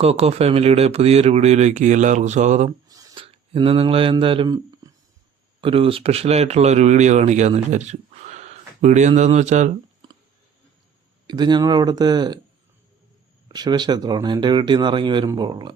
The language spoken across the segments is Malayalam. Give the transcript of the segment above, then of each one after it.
കോക്കോ ഫാമിലിയുടെ പുതിയൊരു വീഡിയോയിലേക്ക് എല്ലാവർക്കും സ്വാഗതം. ഇന്ന് നിങ്ങളെ എന്തായാലും ഒരു സ്പെഷ്യലായിട്ടുള്ള ഒരു വീഡിയോ കാണിക്കാമെന്ന് വിചാരിച്ചു. വീഡിയോ എന്താണെന്ന് വെച്ചാൽ, ഇത് ഞങ്ങളവിടുത്തെ ശിവക്ഷേത്രമാണ്. എൻ്റെ വീട്ടിൽ നിന്ന് ഇറങ്ങി വരുമ്പോൾ ഉള്ള.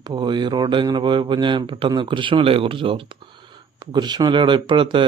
അപ്പോൾ ഈ റോഡ് ഇങ്ങനെ പോയപ്പോൾ ഞാൻ പെട്ടെന്ന് കുരിശുമലയെക്കുറിച്ച് ഓർത്തു. അപ്പോൾ കുരിശുമലയുടെ ഇപ്പോഴത്തെ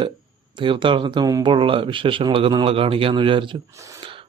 തീർത്ഥാടനത്തിന് മുമ്പുള്ള വിശേഷങ്ങളൊക്കെ നിങ്ങളെ കാണിക്കാമെന്ന് വിചാരിച്ചു.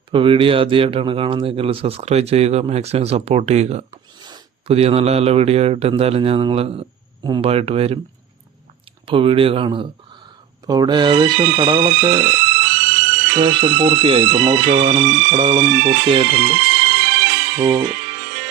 അപ്പോൾ വീഡിയോ ആദ്യമായിട്ടാണ് കാണുന്നതെങ്കിൽ സബ്സ്ക്രൈബ് ചെയ്യുക, മാക്സിമം സപ്പോർട്ട് ചെയ്യുക. പുതിയ നല്ല നല്ല വീഡിയോ ആയിട്ട് എന്തായാലും ഞാൻ നിങ്ങൾ മുമ്പായിട്ട് വരും. അപ്പോൾ വീഡിയോ കാണുക. അപ്പോൾ അവിടെ ഏകദേശം കടകളൊക്കെ പൂർത്തിയായി, 90% കടകളും പൂർത്തിയായിട്ടുണ്ട്. അപ്പോൾ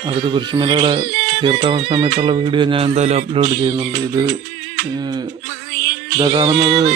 അടുത്ത് കുരിശുമലയുടെ തീർത്ഥാടന സമയത്തുള്ള വീഡിയോ ഞാൻ എന്തായാലും അപ്ലോഡ് ചെയ്യുന്നുണ്ട്. ഇതാ കാണുന്നത്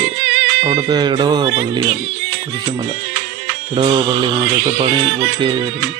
അവിടുത്തെ ഇടവക പള്ളിയാണ്. കുരിശുമല ഇടവക പള്ളിയാണ്. അതൊക്കെ പണി പൂർത്തിയായി വരുന്നു.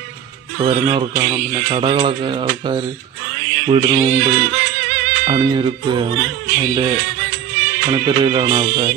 വരുന്നവർക്ക് കാണാം. പിന്നെ കടകളൊക്കെ ആൾക്കാർ വീടിന് മുമ്പിൽ അണിഞ്ഞൊരുക്കുകയാണ്. അതിൻ്റെ പണിപ്പെരുവിലാണ് ആൾക്കാർ.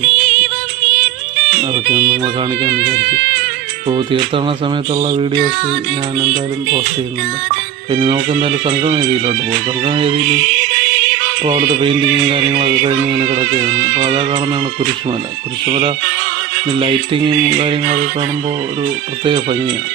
അതൊക്കെ നമ്മൾ കാണിക്കാമെന്ന് വിചാരിച്ചു. ഇപ്പോൾ തീർത്ഥാടന സമയത്തുള്ള വീഡിയോസ് ഞാൻ എന്തായാലും പോസ്റ്റ് ചെയ്യുന്നുണ്ട്. പിന്നെ നമുക്ക് എന്തായാലും സംഗമവേദിയിലോട്ട് പോകും. സംഗമവേദിയിൽ ഇപ്പോൾ അവിടുത്തെ പെയിൻറ്റിങ്ങും കാര്യങ്ങളൊക്കെ കഴിഞ്ഞ് ഇങ്ങനെ കിടക്കുകയാണ്. അപ്പോൾ അതാ കാണുന്നതാണ് കുരിശുമല ലൈറ്റിങ്ങും കാര്യങ്ങളൊക്കെ കാണുമ്പോൾ ഒരു പ്രത്യേക ഭംഗിയാണ്.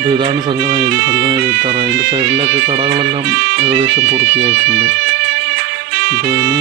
അപ്പോൾ ഇതാണ് സംഗമവേദി എത്താറ്. അതിൻ്റെ സൈഡിലൊക്കെ കടകളെല്ലാം ഏകദേശം പൂർത്തിയായിട്ടുണ്ട്. ഇപ്പോൾ ഇനി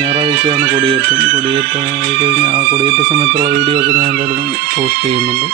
ഞായറാഴ്ചയാണ് കൊടിയേറ്റമായി കഴിഞ്ഞാൽ ആ കൊടിയേറ്റ സമയത്തുള്ള വീഡിയോ ഒക്കെ ഞാൻ എന്തായാലും പോസ്റ്റ് ചെയ്യുന്നുണ്ട്.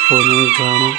അപ്പോൾ നിങ്ങൾക്ക് കാണാം.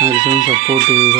മാക്സിമം സപ്പോർട്ട് ചെയ്യുക.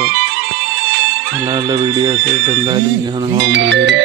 നല്ല നല്ല വീഡിയോസായിട്ട് എന്തായാലും ഞാൻ നിങ്ങളെ മുമ്പിൽ വരും.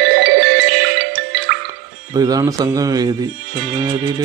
അപ്പോൾ ഇതാണ് സംഗമവേദിയിൽ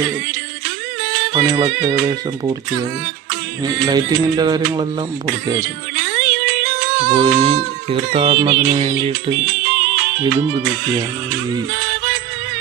പണികളൊക്കെ ഏകദേശം പൂർത്തിയായി. ലൈറ്റിങ്ങിൻ്റെ കാര്യങ്ങളെല്ലാം പൂർത്തിയായിട്ടുണ്ട്. അപ്പോൾ ഇനി തീർത്ഥാടനത്തിന് വേണ്ടിയിട്ട് വിതുമ്പ് നിൽക്കുകയാണ് ഈ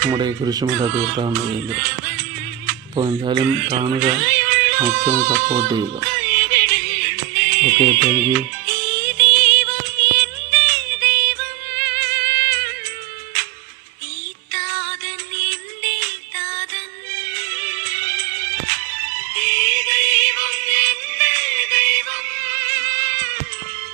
നമ്മുടെ കുരിശുമല തീർത്ഥാടന കേന്ദ്രം. അപ്പോൾ എന്തായാലും കാണുക, മാക്സിമം സപ്പോർട്ട് ചെയ്യുക. Okay, thank you.